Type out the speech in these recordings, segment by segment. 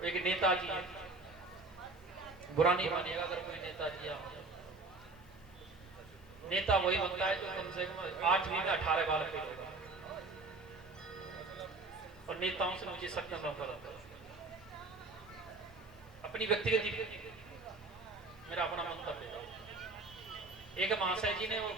एक नेताजी है, बुरा नहीं मानिएगा अगर कोई नेताजी है। नेता वही बनता है जो कम से कम 8वीं में 18 बार फेल होगा, और नेताओं से मुझे सख्त नफरत आता है। अपनी व्यक्तिगत मेरा अपना मंतव्य है। एक महाशय जी ने वो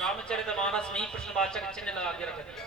रामचरितमानस में ही प्रश्नवाचक चिन्ह लगा के रख दिया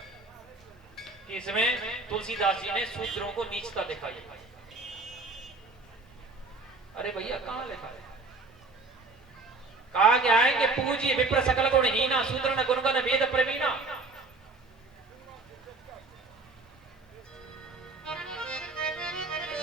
कि इसमें तुलसीदास जी ने शूद्रों को नीचता दिखाई। अरे भैया कहां लिखा है? कहा गया है कि पूज्य विप्र सकल गुण हीना, शूद्र न गुणगन वेद प्रवीणा।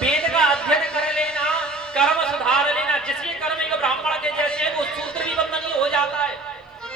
वेद का अध्ययन कर लेना, कर्म सुधार लेना, जिसके कर्म एक ब्राह्मण के जैसे है वो शूद्र भी वंदनीय हो जाता है।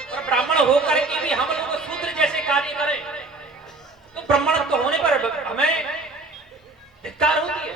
और ब्राह्मण होकर के भी हम लोग शूद्र जैसे कार्य करें तो ब्राह्मण तो होने पर हमें धिक्कार होती है।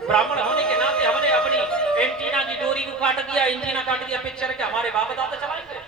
ब्राह्मण होने के नाते हमने अपनी एंटीना की डोरी को काट दिया, एंटीना काट दिया पिक्चर के, हमारे बाप दादा चलाएंगे।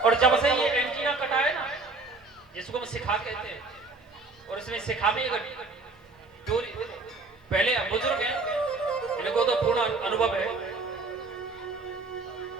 और जब से ये एंटीना कटा है ना, जिसको हम सिखा कहते हैं, और इसमें सिखा में डोरी, पहले बुजुर्ग हैं इनको तो पूर्ण अनुभव है।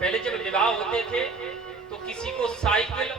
पहले जब विवाह होते थे तो किसी को साइकिल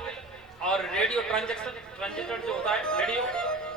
और रेडियो ट्रांजिस्टर जो होता है रेडियो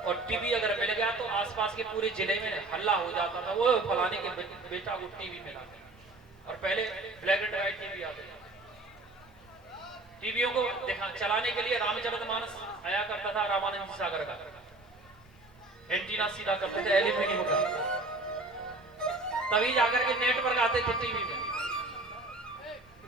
और टीवी अगर मिल गया तो आसपास के पूरे जिले में हल्ला हो जाता था, वो फलाने के बेटा को टीवी मिला। और पहले ब्लैक एंड व्हाइट टीवी आते थे, टीवियों को चलाने के लिए रामचरितमानस आया करता था रामानंद सागर का, एंटीना सीधा करते थे एल्यूमिनियम का, तभी जाकर के नेटवर्क आते थे टीवी में।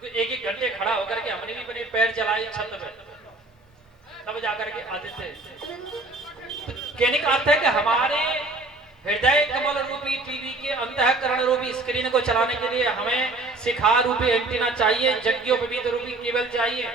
क्योंकि एक घंटे खड़ा होकर के हमने भी अपने पैर चलाए छत पे, तब जाकर के आते थे। कहने का अर्थ है कि हमारे हृदय कमल रूपी टीवी के अंतःकरण रूपी स्क्रीन को चलाने के लिए हमें शिखा रूपी एंटीना चाहिए, यज्ञोपवीत रूपी केबल चाहिए,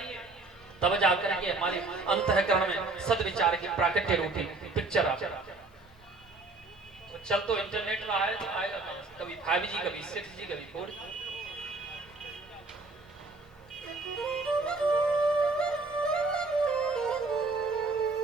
तब जाकर के हमारे अंतःकरण में सद्विचार की प्राकट्य रूपी पिक्चर आ। तो चल तो इंटरनेट रहा है तो आएगा कभी 5G, कभी 6G, कभी 4G।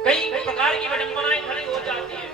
कई प्रकार की विडंबनाएं खड़ी हो जाती है।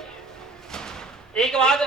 एक बात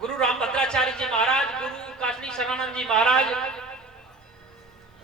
गुरु रामभद्राचार्य जी महाराज, गुरु काशी शरणानंद जी महाराज,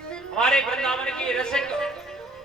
हमारे वृंदावन के रसिक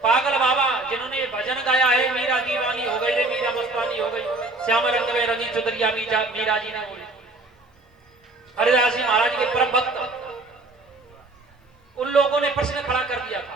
पागल बाबा जिन्होंने भजन गाया है, मीरा दीवानी हो गई रे मीरा मस्तानी हो गई, श्याम रंग में रंगी चुदरिया मीरा जी ने बोली। हरिदास जी महाराज के परम भक्त, उन लोगों ने प्रश्न खड़ा कर दिया था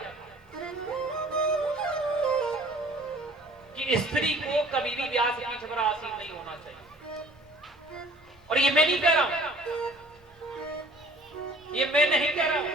कि स्त्री को कभी भी व्यास पीठ पर आसीन नहीं होना चाहिए। और ये मैं नहीं कह रहा हूं, ये मैं नहीं कह रहा हूं,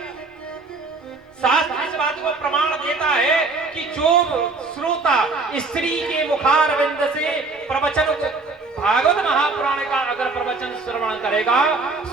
शास्त्र इस बात को प्रमाण देता है कि जो श्रोता स्त्री के मुखारविंद से प्रवचन, भागवत महापुराण का अगर प्रवचन श्रवण करेगा,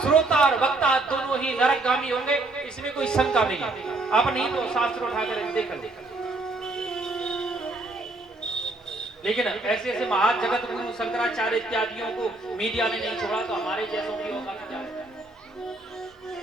श्रोता और वक्ता दोनों ही नरकगामी होंगे, इसमें कोई शंका नहीं है। आप नहीं तो शास्त्र उठाकर देख। लेकिन ऐसे ऐसे महान जगत गुरु शंकराचार्य इत्यादियों को मीडिया ने नहीं छोड़ा तो हमारे जैसों की होगा क्या?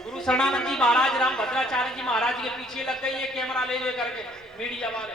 गुरु शरणानंद जी महाराज, रामभद्राचार्य जी महाराज के पीछे लग गई है कैमरा ले करके मीडिया वाले,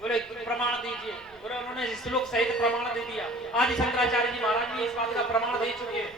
बोले प्रमाण दीजिए, बोले उन्होंने श्लोक सहित प्रमाण दे दिया। आदि शंकराचार्य जी महाराज भी इस बात का प्रमाण दे चुके हैं।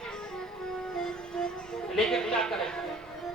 लेकिन क्या करें,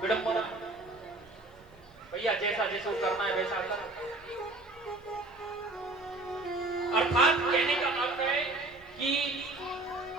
विडंबना भैया, जैसा जैसा करना है वैसा करो। अर्थात कहने का अर्थ है कि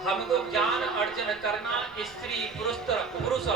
हमको ज्ञान अर्जन करना, स्त्री पुरुष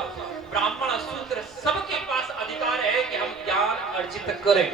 ब्राह्मण शूद्र सबके पास अधिकार है कि हम ज्ञान अर्जित करें,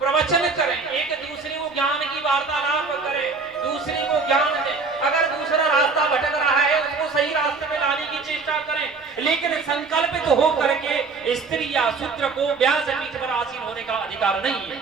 प्रवचन करें, एक दूसरे को ज्ञान की वार्तालाप करें, दूसरे को ज्ञान दें। अगर दूसरा रास्ता भटक रहा है उसको सही रास्ते में लाने की चेष्टा करें, लेकिन संकल्पित हो करके स्त्री या शूद्र को व्यास पीठ पर आसीन होने का अधिकार नहीं है।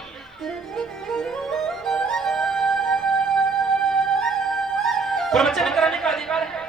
प्रवचन करने का अधिकार है,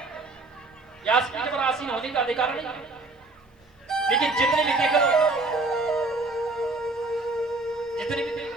व्यास पीठ पर आसीन होने का अधिकार नहीं है। लेकिन जितने भी देख लो, जितने भी देख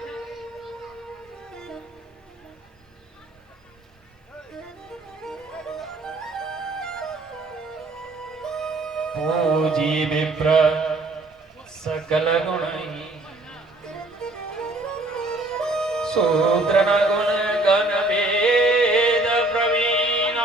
पूजी विप्र सकल गुण शूद्र न गुण गण वेद प्रवीण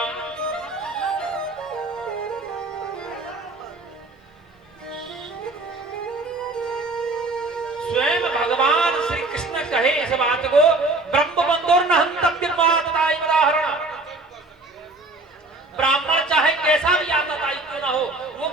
स्वयं भगवान श्री कृष्ण कहे इस बात को ब्रह्म बंधुर न हंतव्य उदाहरण। ब्राह्मण चाहे कैसा भी आतताई क्यों ना हो, वो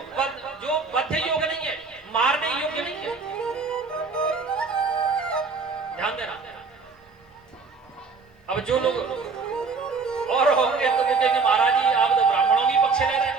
जो बद्ध योग नहीं है, मारने योग्य नहीं है। ध्यान देना। अब जो लोग और होंगे तो वो कहेंगे महाराज जी आप तो ब्राह्मणों की पक्ष ले रहे हैं,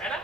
है ना?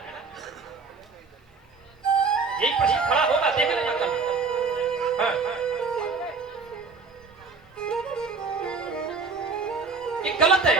यही प्रश्न खड़ा होगा, देख लेना कल। हाँ। ये गलत है।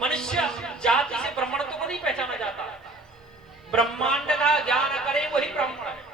मनुष्य जाति से ब्राह्मणत्व को नहीं पहचाना जाता। ब्रह्मांड का ज्ञान करे वही ब्राह्मण है।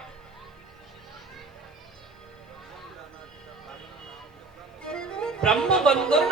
ब्रह्म बंधुर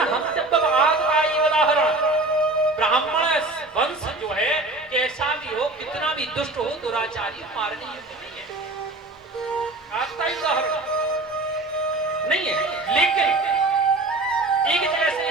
उदाहरण। ब्राह्मण वंश जो है कैसा भी हो, कितना भी दुष्ट हो, दुराचारी मारने योग्य नहीं है। आपका ही उदाहरण नहीं है। लेकिन एक जैसे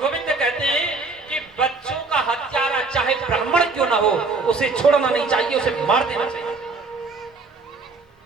गोविंद कहते हैं कि बच्चों का हत्यारा चाहे ब्राह्मण क्यों ना हो, उसे छोड़ना नहीं चाहिए, उसे मार देना चाहिए,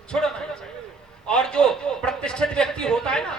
छोड़ना नहीं चाहिए। और जो प्रतिष्ठित व्यक्ति होता है ना,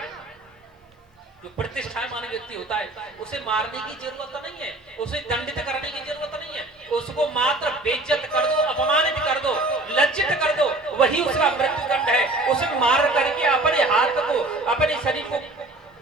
जो प्रतिष्ठामान व्यक्ति होता है, उसे मारने की जरूरत नहीं है, उसे दंडित करने की जरूरत नहीं है। उसको मात्र बेइज्जत कर दो, अपमानित कर दो, लज्जित कर दो, वही उसका मृत्युदंड है। उसे मार करके अपने हाथ को, अपने शरीर को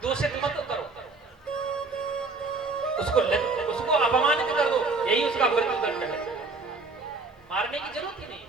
दूषित मत करो, उसको अपमानित कर दो, यही उसका मृत्युदंड है। मारने की जरूरत ही नहीं।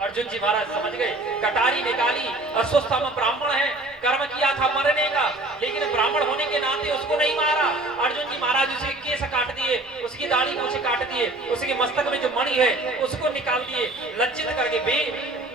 अर्जुन जी महाराज समझ गए, कटारी निकाली, अस्वस्थ ब्राह्मण है, कर्म किया था मरने का, लेकिन ब्राह्मण होने के नाते उसको नहीं मारा। अर्जुन जी महाराज उसके केस काट दिए, उसकी दाढ़ी मूछें काट दिए, उसके मस्तक में जो मणि है उसको निकाल दिए, लज्जित करके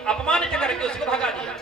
अपमानित करके उसको भगा दिया,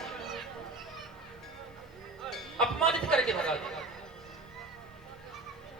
अपमानित करके भगा दिया।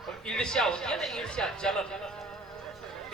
और ईर्ष्या होती है ना, ईर्ष्या, जलन,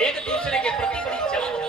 एक दूसरे के प्रति बड़ी जलन है।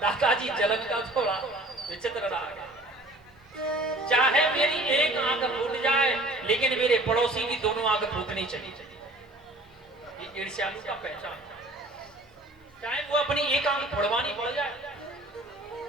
दादाजी जलन का थोड़ा विचित्र राग है। चाहे मेरी एक आंख फूट जाए, लेकिन मेरे पड़ोसी की दोनों आंख फूटनी चाहिए। ये ईर्ष्यालु का पहचान। चाहे वो अपनी एक आंख फोड़वानी पड़ जाए,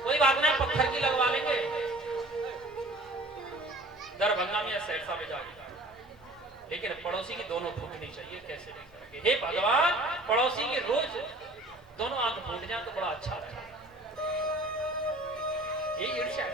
कोई बात नहीं, पत्थर की लगवा लेंगे, दरभंगा में या सहरसा में जाके, लेकिन पड़ोसी की दोनों फूटनी चाहिए। कैसे नहीं करेंगे? हे भगवान, पड़ोसी की रोज दोनों आंख फूट जाए तो बड़ा अच्छा रहेगा। ये ईर्ष्या है।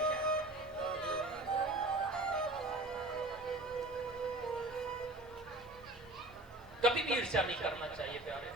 कभी भी ईर्ष्या नहीं करना चाहिए प्यारे।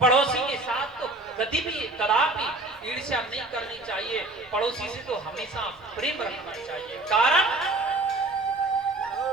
पड़ोसी के साथ तो कभी भी कदापि ईर्ष्या नहीं करनी चाहिए। पड़ोसी से तो हमेशा प्रेम रखना चाहिए। कारण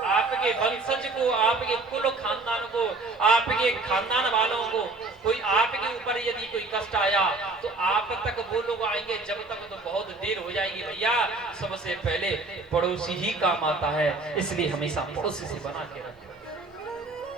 आपके वंशज को, आपके कुल खानदान को, आपके खानदान वालों को कोई आपके ऊपर यदि कोई कष्ट आया तो आप तक वो लोग आएंगे, जब तक तो बहुत देर हो जाएगी। भैया सबसे पहले पड़ोसी ही काम आता है, इसलिए हमेशा पड़ोसी से बना के रखें,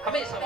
हमेशा।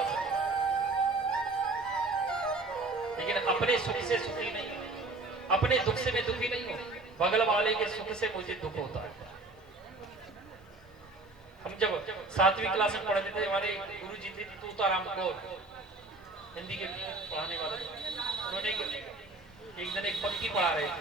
लेकिन अपने सुख से सुखी नहीं, अपने दुख से मैं दुखी नहीं हूं, बगल वाले के सुख से मुझे दुख होता है। हम जब 7वीं क्लास में पढ़ते थे, हमारे गुरु जी थे तूताराम गौर, हिंदी के पढ़ाने वाले, उन्होंने एक दिन एक पंक्ति पढ़ा रहे थे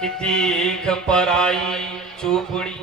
कि देख पराई चूपड़ी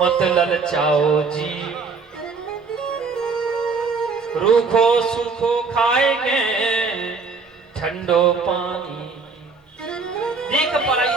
मत ललचाओ जी, रूखो सूखो खाएंगे ठंडो पानी। देख पराई,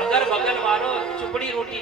अगर बगल वालों चुपड़ी रोटी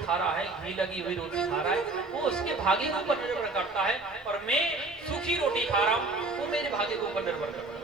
खा रहा है, घी लगी हुई रोटी खा रहा है, वो उसके भाग्य के ऊपर निर्भर करता है, और मैं सूखी रोटी खा रहा हूं, वो मेरे भाग्य के ऊपर निर्भर करता है,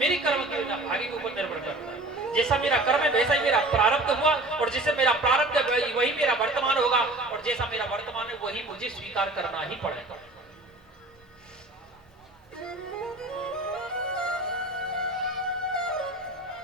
मेरी कर्म के भाग्य के ऊपर निर्भर करता है। जैसा मेरा कर्म है वैसा ही मेरा प्रारब्ध हुआ, और जैसे मेरा प्रारब्ध है वही मेरा वर्तमान होगा, और जैसा मेरा वर्तमान है वही मुझे स्वीकार करना ही पड़ेगा।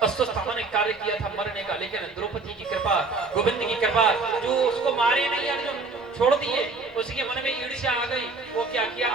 अस्वस्थ कार्य किया था मरने का, लेकिन द्रौपदी की कृपा, गोविंद की कृपा, जो उसको मारे नहीं अर्जुन छोड़ दिए, उसके मन में ईर्ष्या आ गई। वो क्या किया,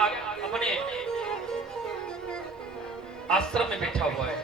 अपने आश्रम में बैठा हुआ है,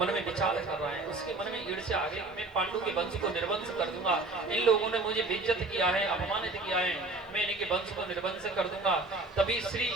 मन में विचार कर रहा है, उसके मन में ईर्ष्या आ गई, मैं पांडु के वंश को निर्वंश कर दूंगा, इन लोगों ने मुझे बेइज्जत किया है, अपमानित किया है, मैं इनके वंश को निर्वंश कर दूंगा। तभी श्री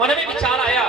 मन में विचार आया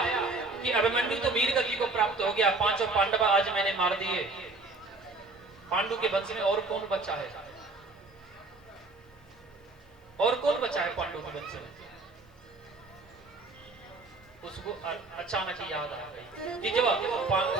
कि अभिमन्यु तो वीर गति को प्राप्त हो गया, पांचों पांडव आज मैंने मार दिए, पांडु के वंश में और कौन बचा है, और कौन बचा है पांडु के वंश में। उसको अचानक ही याद आ गई कि जब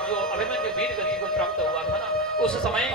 जो अभिमन्यु वीर गति को प्राप्त हुआ था ना, उस समय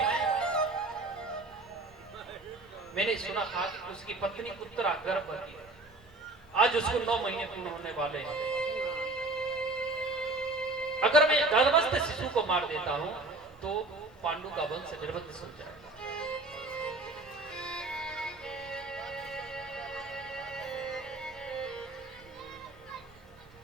मैंने सुना था कि उसकी पत्नी उत्तरा गर्भवती है, आज उसको 9 महीने पूर्ण होने वाले हैं। अगर मैं गर्भस्थ शिशु को मार देता हूं तो पांडु का वंश निर्वंश हो जाएगा।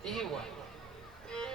यही हुआ,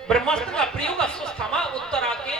ब्रह्मास्त्र का प्रयोग अश्वत्थामा उत्तरा के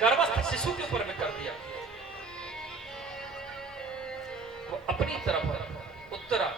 गर्भस्थ शिशु के ऊपर में कर दिया। वो अपनी तरफ उत्तरा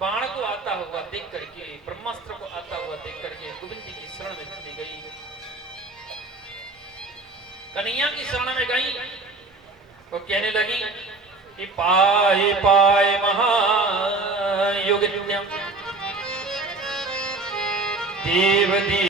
बाण को आता हुआ देख करके, ब्रह्मास्त्र को आता हुआ देख करके गोविंद जी की शरण में चली गई, कन्हैया की शरण में गई। वो कहने लगी कि पाए पाए महायुगिन्यम देव देव।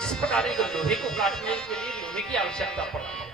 जिस प्रकार एक लोहे को काटने के लिए लोहे की आवश्यकता पड़ती है,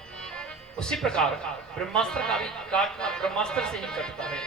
उसी प्रकार ब्रह्मास्त्र का भी काटना ब्रह्मास्त्र से ही कटता है।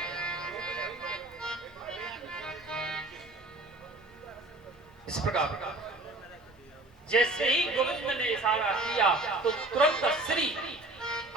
इस प्रकार जैसे ही गोविंद ने इशारा किया तो तुरंत श्री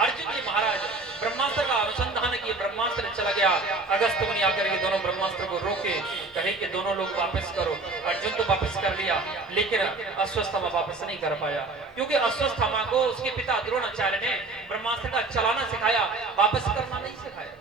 अर्जुन जी महाराज ब्रह्मास्त्र का अनुसंधान किए, ब्रह्मास्त्र चला गया। अगस्त मुनि आकर के दोनों ब्रह्मास्त्र को रोके, कहे कि दोनों लोग वापस करो। अर्जुन तो वापस कर लिया, लेकिन अश्वत्थामा वापस नहीं कर पाया, क्योंकि अश्वत्थामा को उसके पिता द्रोणाचार्य ने ब्रह्मास्त्र का चलाना सिखाया, वापस करना नहीं सिखाया।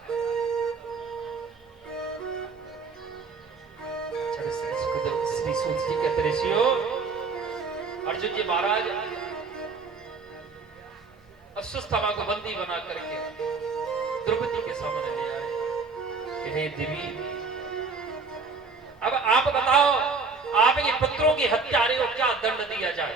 श्री सूत जी कहते ऋषियों, अर्जुन जी महाराज अश्वत्थामा को बंदी बना करके द्रौपदी के सामने ले आए। हे देवी, अब आप बताओ, आपके पुत्रों की हत्यारे को क्या दंड दिया जाए।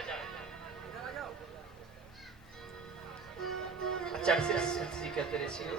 कहते ऋषियों,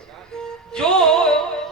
जो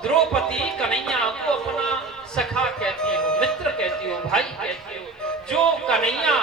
द्रौपदी कन्हैया को अपना सखा कहती हो, मित्र कहती हो, भाई कहती हो, जो कन्हैया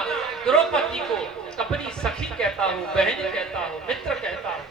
द्रौपदी को अपनी सखी कहता हो, बहन कहता हो, मित्र कहता हो,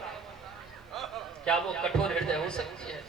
क्या वो कठोर हृदय हो सकती है?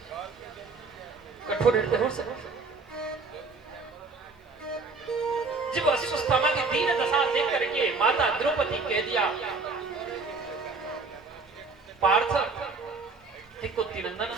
कठोर हृदय हो सकती है? जब अश्वत्थामा की दीन दशा देख करके माता द्रौपदी कह दिया, पार्थ कुंतीनंदन,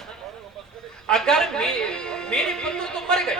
अगर मेरे पुत्र तो मर गए,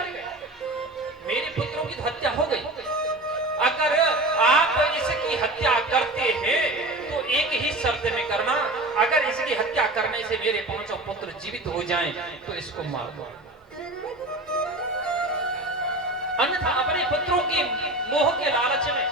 मेरे पुत्रों की हत्या हो गई, अगर आप इसकी हत्या करते हैं तो एक ही शर्त में करना, अगर इसकी हत्या करने से मेरे पांचों पुत्र जीवित हो जाएं तो इसको मार दो, अन्यथा अपने पुत्रों की मोह के लालच में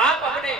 आप अपने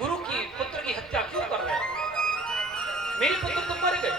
गुरु की पुत्र की हत्या क्यों कर रहे हैं? मेरे पुत्र तो मर गए,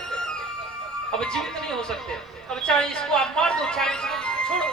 अब जीवित नहीं हो सकते, अब चाहे इसको आप मार दो, चाहे इसको छोड़ो।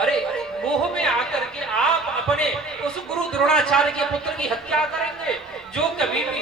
अरे मोह में आकर के आप अपने उस गुरु द्रोणाचार्य के पुत्र की हत्या करेंगे, जो कभी भी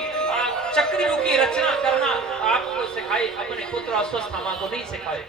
चक्रव्यूह की रचना करना आपको सिखाए, अपने पुत्र अश्वत्थामा को नहीं सिखाए।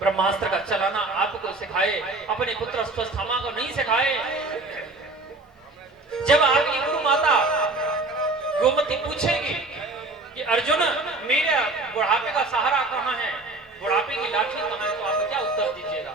ब्रह्मास्त्र का चलाना आपको सिखाए, अपने पुत्र अश्वत्थामा को नहीं सिखाए। जब आपकी गुरु माता गोमती पूछेगी कि अर्जुन मेरे बुढ़ापे का सहारा कहां है, बुढ़ापे की लाठी कहां है, तो आप क्या उत्तर दीजिएगा?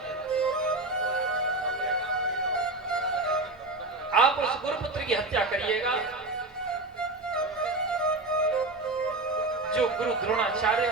आप उस गुरुपुत्र की हत्या करिएगा जो गुरु द्रोणाचार्य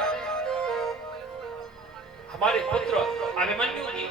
हमारे पुत्र अभिमन्यु की,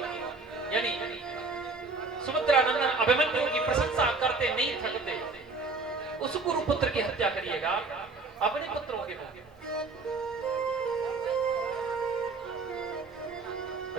यानी सुमित्रानंदन अभिमन्यु की प्रशंसा करते नहीं थकते, उस गुरुपुत्र की हत्या करिएगा। अपने पुत्रों के होंगे।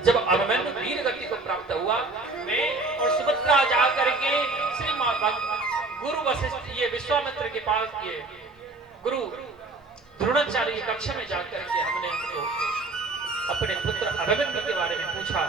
जब अभिमन्यु वीर गति को प्राप्त हुआ, मैं और सुभद्रा जाकर के श्री गुरु वशिष्ठ ये विश्वामित्र के पास ये गुरु द्रोणाचार्य की कक्षा में जाकर के हमने उनको अपने पुत्र अभिमन्यु के बारे में पूछा।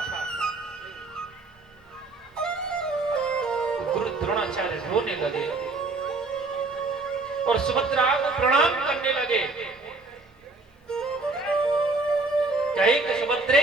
गुरु द्रोणाचार्य रोने लगे और सुभद्रा को प्रणाम करने लगे। कहे कि सुभद्रे,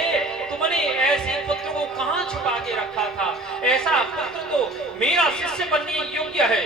तुमने ऐसे पुत्र को कहां छुपा के रखा था? ऐसा पुत्र तो मेरा शिष्य बनने योग्य है।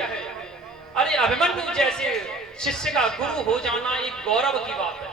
अरे अभिमन्यु जैसे शिष्य का गुरु हो जाना एक गौरव की बात है।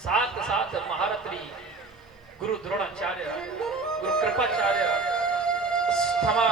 साथ साथ महारथी गुरु द्रोणाचार्य, गुरु कृपाचार्य, स्थमा,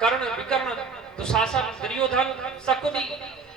कर्ण, विकर्ण, दुशासन, दुर्योधन, शकुनी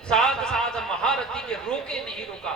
साथ साथ महारथी के रोके नहीं रोका।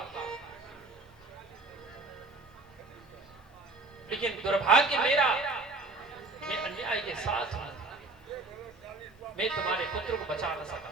लेकिन दुर्भाग्य मेरा, मैं अन्याय के साथ मैं तुम्हारे पुत्र को बचा न सका।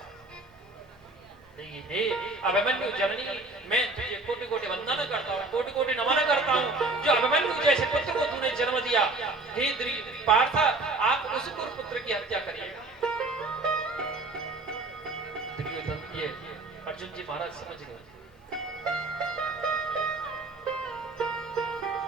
लेकिन हे अभिमन्यु जननी, मैं तुझे कोटि कोटि वंदन करता हूँ, कोटि कोटि नमन करता हूँ जो अभिमन्यु जैसे पुत्र को तूने जन्म दिया। हे पार्थ, आप उस पुत्र की हत्या करिएगा। ये अर्जुन जी महाराज समझ गए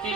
कि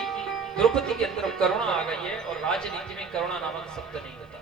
द्रौपदी के अंदर करुणा आ गई है और राजनीति में करुणा नामक शब्द नहीं होता।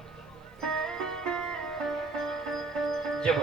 जब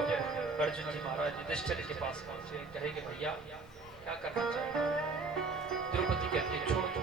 अर्जुन जी महाराज युधिष्ठिर के पास पहुंचे, कहे कि भैया क्या करना चाहिए? द्रौपदी कहती है छोड़ दो।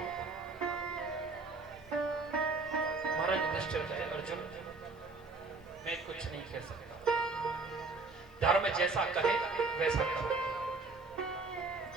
महाराज युधिष्ठिर कहे, अर्जुन मैं कुछ नहीं कह सकता, धर्म जैसा कहे वैसा करो।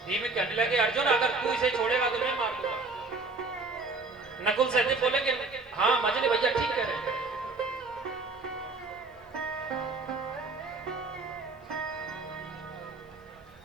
भीम कहने लगे, अर्जुन अगर तू इसे छोड़ेगा तो मैं मार दूंगा। नकुल सहदेव बोलेंगे, हाँ मजले भैया ठीक कह रहे हैं।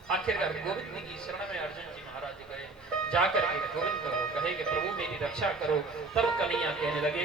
आखिरकार गोविंद की शरण में अर्जुन जी महाराज गए। जाकर के गोविंद को कहे कि प्रभु मेरी रक्षा करो। तब कन्हैया कहने लगे,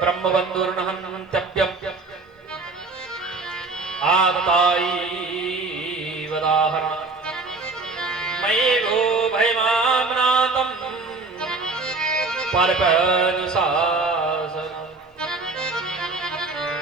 ब्रह्म बंधुर्नहंतव्यम आगताई वदाहरण मयेगो भयमामनातम परपनुशासन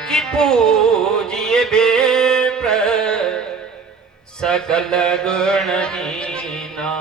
कि पूजिए विप्र सकल गुणहीना,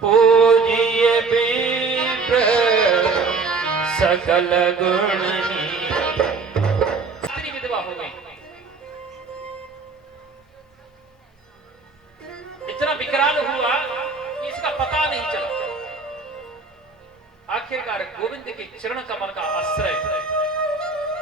पूजिए विप्र सकल गुणहीना। विधवा हो गई, इतना विकराल हुआ कि इसका पता नहीं चला। आखिरकार गोविंद के चरण कमल का आश्रय,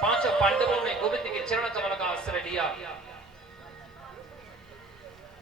पांचों पांडवों ने गोविंद के चरण कमल का आश्रय लिया।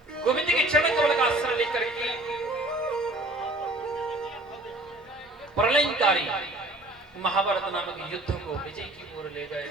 गोविंद के चरण कमल का आश्रय लेकर के प्रलयकारी महाभारत नामक युद्ध को विजय की ओर ले गए।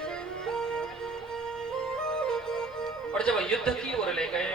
और जब युद्ध की ओर ले गए,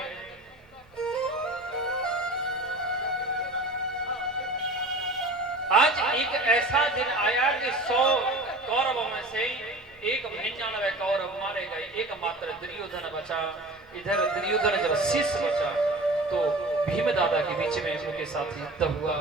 आज एक ऐसा दिन आया कि 100 कौरवों में से 99 कौरव मारे गए, एकमात्र दुर्योधन बचा। इधर दुर्योधन जब शीश बचा तो भीम दादा के बीच में उनके साथ युद्ध हुआ।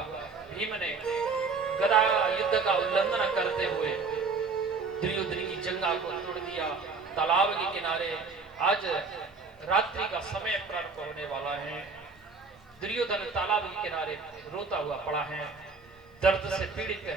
भीम ने गदा युद्ध का उल्लंघन करते हुए दुर्योधन की जंगा को तोड़ दिया। तालाब के किनारे आज रात्रि का समय प्रारंभ होने वाला है। दुर्योधन तालाब के किनारे रोता हुआ पड़ा है, दर्द से पीड़ित है।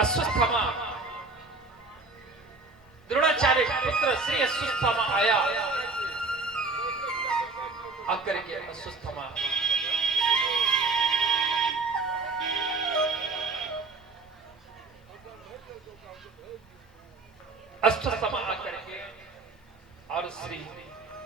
अश्वत्थामा द्रोणाचार्य पुत्र श्री अश्वत्थामा आया। आकर के अश्वत्थामा आकर के और श्री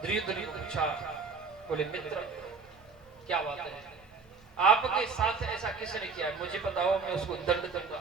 दुर्योधन ने पूछा, बोले मित्र क्या बात है, आपके साथ ऐसा किसने किया है? मुझे बताओ, मैं उसको दंड दूंगा।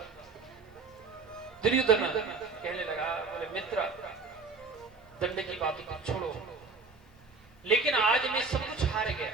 दुर्योधन कहने लगा, बोले मित्र दंड की बात को छोड़ो, लेकिन आज मैं सब कुछ हार गया।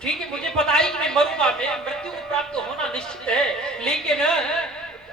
ठीक है, मुझे पता है कि मैं मरूंगा, मेरी मृत्यु को प्राप्त होना निश्चित है, लेकिन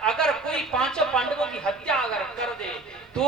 अगर कोई पांचों पांडवों की हत्या अगर कर दे तो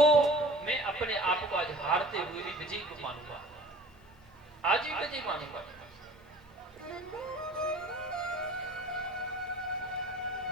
मैं अपने आप को आज हारते हुए भी विजयी को मानूंगा, आज ही विजयी मानूंगा।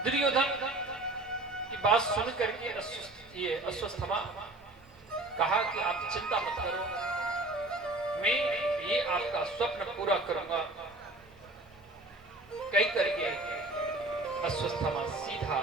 दुर्योधन की बात सुन करके ये अश्वत्थामा कहा कि आप चिंता मत करो, मैं ये आपका स्वप्न पूरा करूंगा। कह करके अश्वत्थामा सीधा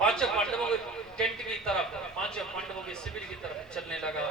पांचों पांडवों के टेंट की तरफ, पांचों पांडवों के शिविर की तरफ चलने लगा।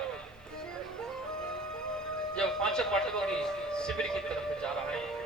जब पांचों पांडवों की शिविर की तरफ जा रहा है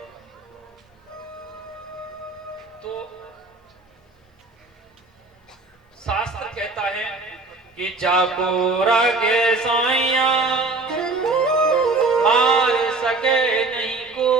तो शास्त्र कहता है कि जाको रागे साइया मार सके नहीं को,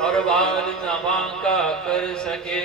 और बाल न बांका कर सके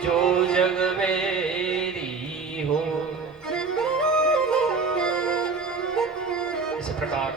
जो जग वेरी हो। इस प्रकार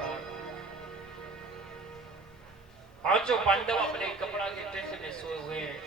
पांचों पांडव अपने कपड़ा के टेंट में सोए हुए हैं।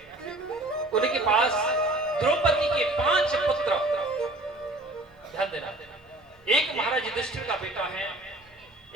उनके पास द्रौपदी के 5 पुत्र, ध्यान देना, एक महाराज युधिष्ठिर का बेटा है,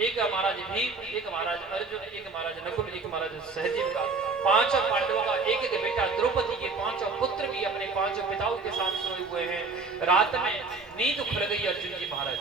एक महाराज भीम, एक महाराज अर्जुन, एक महाराज नकुल, एक महाराज सहदेव का, 5 पांडवों का एक एक बेटा। द्रौपदी के 5 पुत्र भी अपने 5 पिताओं के साथ सोए हुए हैं। रात में नींद खुल गई अर्जुन की महाराज।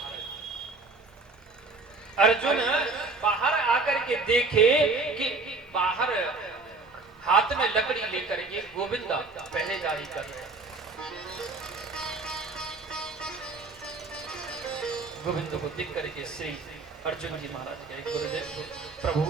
अर्जुन बाहर आकर के देखे कि बाहर हाथ में लकड़ी लेकर के गोविंदा पहले जारी कर रहे हैं। गोविंद को देख करके श्री अर्जुन जी महाराज कहे, गुरुदेव प्रभु।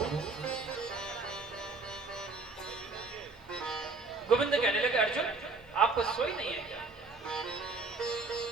गोविंद कहने लगे, अर्जुन आप सोई नहीं है क्या?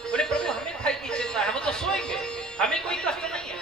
बोले प्रभु हमें खाई की चिंता है, हम तो सोएंगे, हमें कोई कष्ट नहीं है,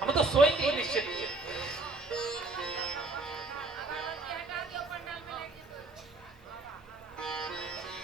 हम तो सोएंगे निश्चित।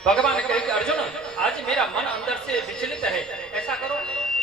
भगवान कहे कि अर्जुन आज मेरा मन अंदर से विचलित है, ऐसा करो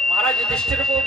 महाराज युधिष्ठिर को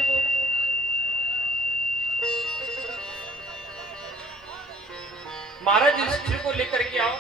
महाराज युधिष्ठिर को लेकर के आओ,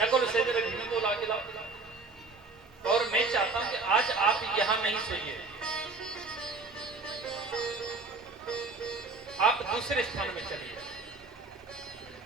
नकुल सहदेव भीम को ला के लाओ, और मैं चाहता हूं कि आज आप यहां नहीं सोइए, आप दूसरे स्थान में चलिए।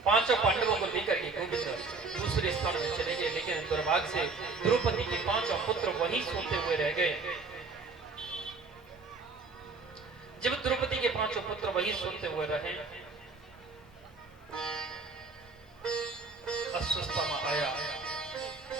5 पांडवों को लेकर के गोविंद दूसरे स्थान में चले गए, लेकिन दुर्भाग्य से द्रौपदी के 5 पुत्र वहीं सोते हुए रह गए। जब द्रौपदी के 5 पुत्र वहीं सोते हुए रहे, अश्वत्थामा आया,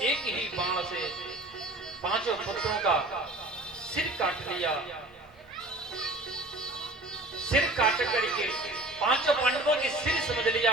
एक ही बाण से 5 पुत्रों का सिर काट लिया। सिर काट करके 5 पांडवों के सिर समझ लिया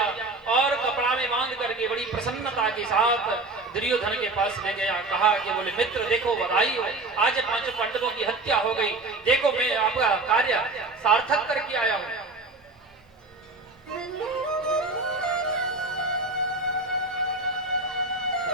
और कपड़ा में बांध करके बड़ी प्रसन्नता के साथ दुर्योधन के पास ले गया। कहा कि बोले मित्र देखो बधाई हो, आज 5 पांडवों की हत्या हो गई, देखो मैं आपका कार्य सार्थक करके आया हूं।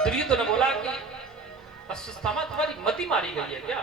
दुर्योधन बोला कि अश्वत्थामा तुम्हारी मति मारी गई है क्या?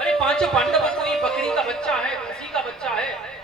अरे 5 पांडवों को ये बकरी का बच्चा है, खसी का बच्चा है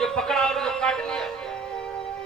जो पकड़ा और जो काट लिया।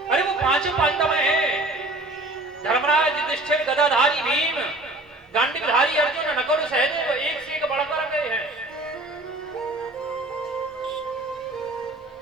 अरे वो 5 पांडव हैं, धर्मराज युधिष्ठिर, गदाधारी भीम, गांडीवधारी अर्जुन, नकुल सहदेव, एक से एक बढ़कर गए हैं।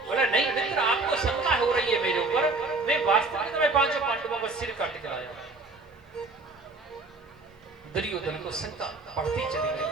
बोला नहीं मित्र आपको शंका हो रही है मेरे ऊपर, मैं वास्तव में 5 पांडवों का सिर काट के लाया। दुर्योधन को शंका बढ़ती चली गई,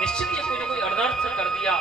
निश्चित ये कोई ना कोई अनर्थ कर दिया।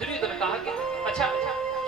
दुर्योधन कहा कि अच्छा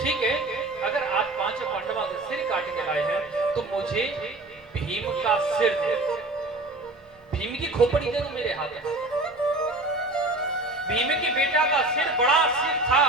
ठीक है, अगर आप 5 पांडवों का सिर काट के लाए हैं तो मुझे भीम का सिर दे, भीम की खोपड़ी दे दो मेरे हाथ में। भीम के बेटा का सिर बड़ा सिर था,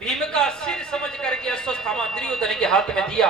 भीम का सिर समझ करके अश्वत्थामा दुर्योधन के हाथ में दिया,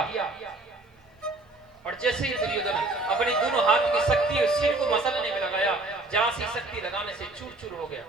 और जैसे ही दुर्योधन अपनी दोनों हाथ की शक्ति सिर को मसलने में लगाया, जरा सी शक्ति लगाने से चूर चूर हो गया।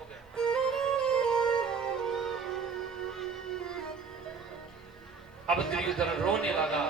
अब दुर्योधन रोने लगा,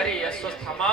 अरे अश्वत्थामा,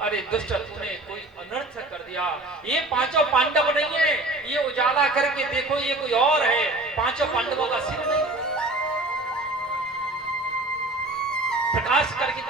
अरे दुष्ट तूने कोई अनर्थ कर दिया, ये 5 पांडव नहीं है, ये उजाला करके देखो ये कोई और है, 5 पांडवों का सिर नहीं।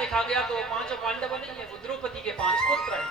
देखा गया तो पांचों पांडव नहीं है, वो द्रौपदी के 5 पुत्र हैं।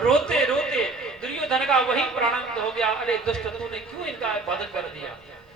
रोते रोते दुर्योधन का वही प्राणांत हो गया। अरे दुष्ट, तूने क्यों इनका वध कर दिया?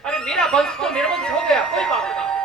अरे मेरा वंश तो निर्वंश हो गया, कोई बात नहीं,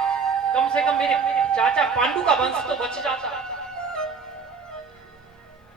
कम से कम मेरे चाचा पांडु का वंश तो बच जाता।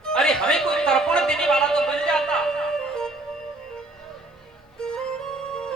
अरे हमें कोई तर्पण देने वाला तो बन जाता।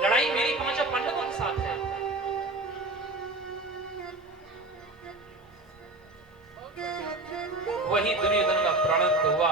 लड़ाई मेरी 5 पांडवों के साथ है। वही दुर्योधन का प्राणांत हुआ।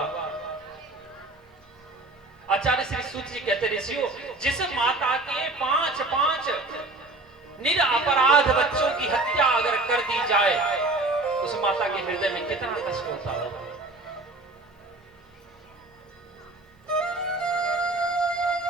आचार्य श्री सूत जी कहते, ऋषियों, जिस माता के 5 निरपराध बच्चों की हत्या अगर कर दी जाए, उस माता के हृदय में कितना कष्ट होता होगा।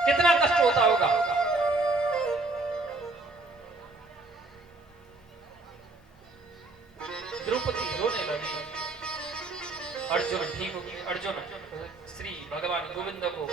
कितना कष्ट होता होगा। द्रौपदी रोने लगी। अर्जुन श्री भगवान गोविंद को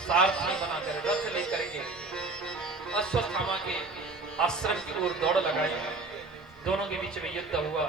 सारथी बनाकर रथ लेकर के अश्वत्थामा के आश्रम की ओर दौड़ लगाई। दोनों के बीच में युद्ध हुआ।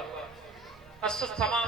अश्वत्थामा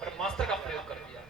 ब्रह्मास्त्र का प्रयोग कर दिया।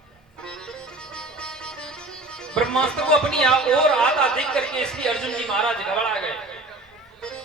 ब्रह्मास्त्र को अपनी ओर आता देख करके इसलिए अर्जुन जी महाराज घबरा गए।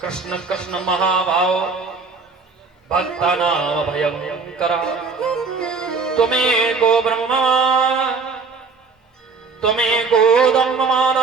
कृष्ण कृष्ण महाभाव भक्ता नाम भयंकर, तुम्हें गो ब्रह्मा तुम्हें गोदम्मान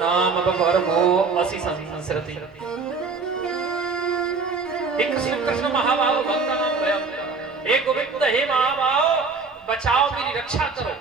नाम परमो असि संसरति। कृष्ण महाभाव भक्ता नाम भयंकर, हे गोविंद, हे महाभाव, बचाओ, मेरी रक्षा करो,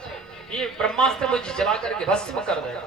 ये ब्रह्मास्त्र मुझे जला करके भस्म कर देगा।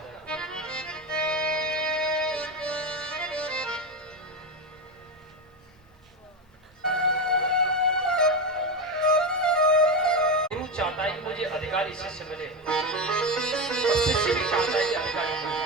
गुरु चाहता है कि मुझे अधिकारी शिष्य मिले, और शिष्य भी चाहता है कि अधिकारी मिले।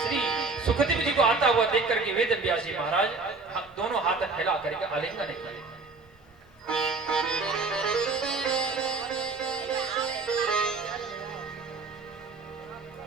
श्री सुखदेव जी को आता हुआ देख करके वेद व्यास जी महाराज दोनों हाथ फैला करके आलिंगन किए।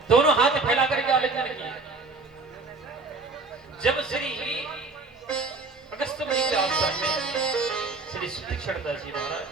दोनों हाथ फैला करके आलिंगन किए। जब श्री अगस्त मुनि के आश्रम में श्री सुतीक्षण दास जी महाराज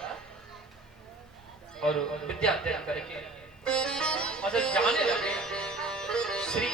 और विद्या अध्ययन करके मतलब जाने लगे, श्री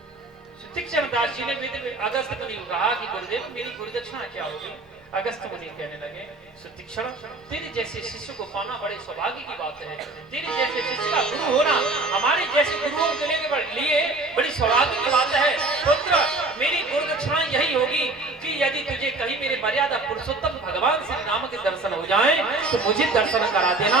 सुतीक्षण दास जी ने अगस्त मुनि को कहा कि गुरुदेव, मेरी गुरुदक्षिणा क्या होगी? अगस्त मुनि कहने लगे, सुतीक्षण, तेरे जैसे शिष्य को पाना बड़े सौभाग्य की बात है। तेरे जैसे शिष्य का गुरु होना हमारे जैसे गुरुओं के लिए बड़ी सौभाग्य की बात है। पुत्र, मेरी गुरुदक्षिणा यही होगी कि यदि तुझे कहीं मेरे मर्यादा पुरुषोत्तम भगवान श्री राम के दर्शन हो जाए तो मुझे दर्शन करा देना,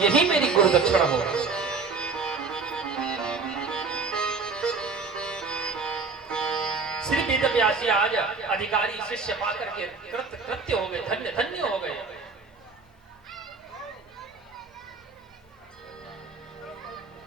यही मेरी गुरुदक्षिणा होगी। श्री वेद व्यास जी आज अधिकारी शिष्य पाकर के कृत्य हो गए, धन्य धन्य हो गए।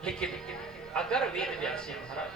लेकिन अगर वेद व्यास जी महाराज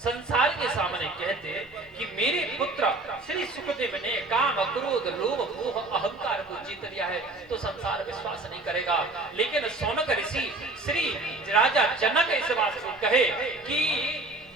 संसार के सामने कहते कि मेरे पुत्र श्री सुखदेव ने काम क्रोध लोभ मोह अहंकार को जीत लिया है, तो संसार विश्वास नहीं करेगा। लेकिन शौनक ऋषि श्री राजा जनक इस बात को कहे कि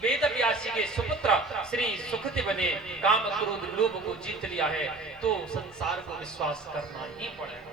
वेद व्यास जी के सुपुत्र श्री सुखदेव ने काम क्रोध लोभ को जीत लिया है, तो संसार को विश्वास करना ही पड़ेगा।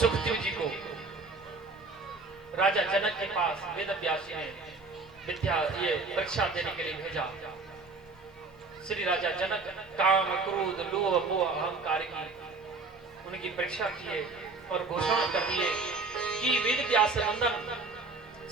सुखदेव जी को राजा जनक के पास वेद व्यास जी ने विद्या परीक्षा देने के लिए भेजा। श्री राजा जनक काम क्रोध लोभ मोह अहंकार की उनकी परीक्षा किए और घोषणा कर दिए कि वेद व्यास नंदन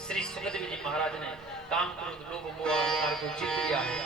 श्री सुखदेव जी महाराज ने काम क्रोध लोभ मोह अहंकार को जीत लिया है।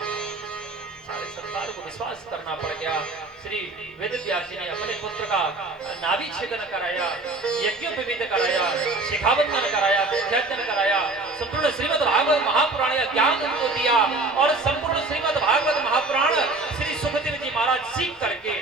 सारे संसार को विश्वास करना पड़ गया। श्री वेद व्यास जी ने अपने पुत्र का नाभि छेदन कराया, यज्ञोपवीत कराया, शिखाबंधन कराया, विद्यार्जन कराया, संपूर्ण श्रीमद् भागवत महापुराण का ज्ञान उनको दिया और संपूर्ण श्रीमद् भागवत महापुराण श्री सुखदेव जी महाराज सीख करके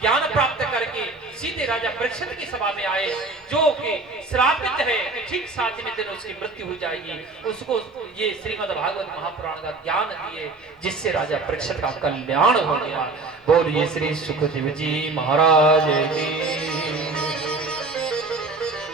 ज्ञान प्राप्त करके सीधे राजा परीक्षित की सभा में आए, जो कि श्रापित है कि ठीक 7वें दिन उसकी मृत्यु हो जाएगी। उसको ये श्रीमद् भागवत महापुराण का ज्ञान दिए, जिससे राजा परीक्षित का कल्याण हो गया। बोलिए श्री सुखदेव जी महाराज की,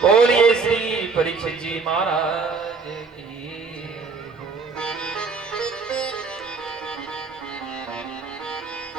बोलिए श्री परीक्षित जी महाराज की।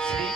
श्री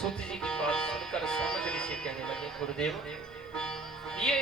सूत जी की बात सुनकर सौनक ऋषि कहने लगे, गुरुदेव ये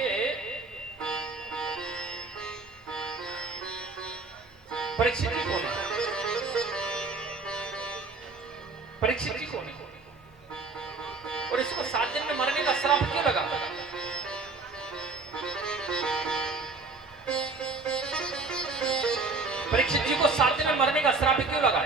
परीक्षित जी कौन है? परीक्षित जी कौन है? और इसको 7 दिन में मरने का श्राप क्यों लगा? परीक्षित जी को 7 दिन में मरने का श्राप क्यों लगा?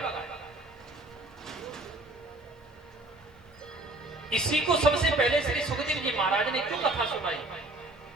इसी को सबसे पहले श्री सुखदेव जी महाराज ने क्यों कथा सुनाई,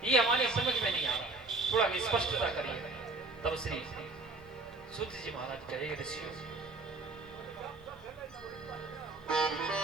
ये हमारे समझ में नहीं आ रहा, थोड़ा स्पष्टता करिए। तब श्री सूत जी महाराज कहे, ऋषियों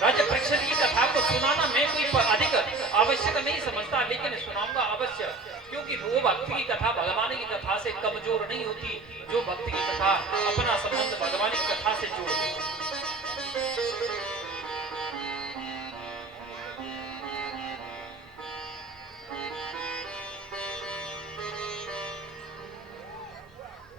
राजा परीक्षित की कथा को सुनाना मैं कोई अधिक आवश्यक नहीं समझता, लेकिन सुनाऊंगा अवश्य, क्योंकि वो भक्ति की कथा भगवान की कथा से कमजोर नहीं होती, जो भक्ति की कथा अपना संबंध भगवान की कथा से जोड़ती है।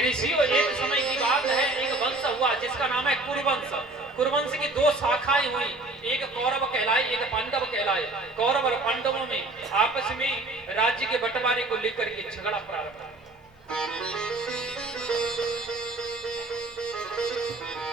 ऋषियों, एक समय की बात है, एक वंश हुआ जिसका नाम है कुरुवंश। कुरुवंश की 2 शाखाएं हुई, एक कौरव कहलाए, एक पांडव कहलाए। कौरव और पांडवों में आपस में राज्य के बंटवारे को लेकर के झगड़ा प्रारंभ हुआ।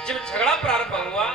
जब झगड़ा प्रारंभ हुआ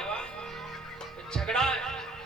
तो झगड़ा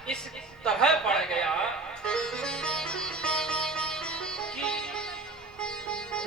इस तरह बढ़ गया कि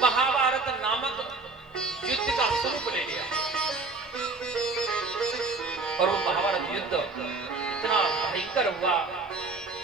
महाभारत नामक युद्ध का स्वरूप ले लिया। और वो महाभारत युद्ध इतना भयंकर हुआ,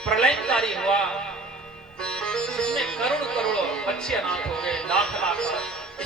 प्रलयकारी हुआ, उसमें करोड़ करोड़ों बच्चे अनाथ हो गए, लाख लाख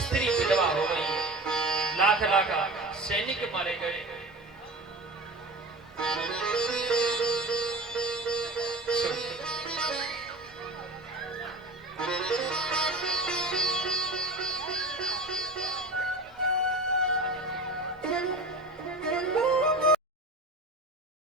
स्त्री विधवा हो गई, लाख लाख सैनिक मारे गए।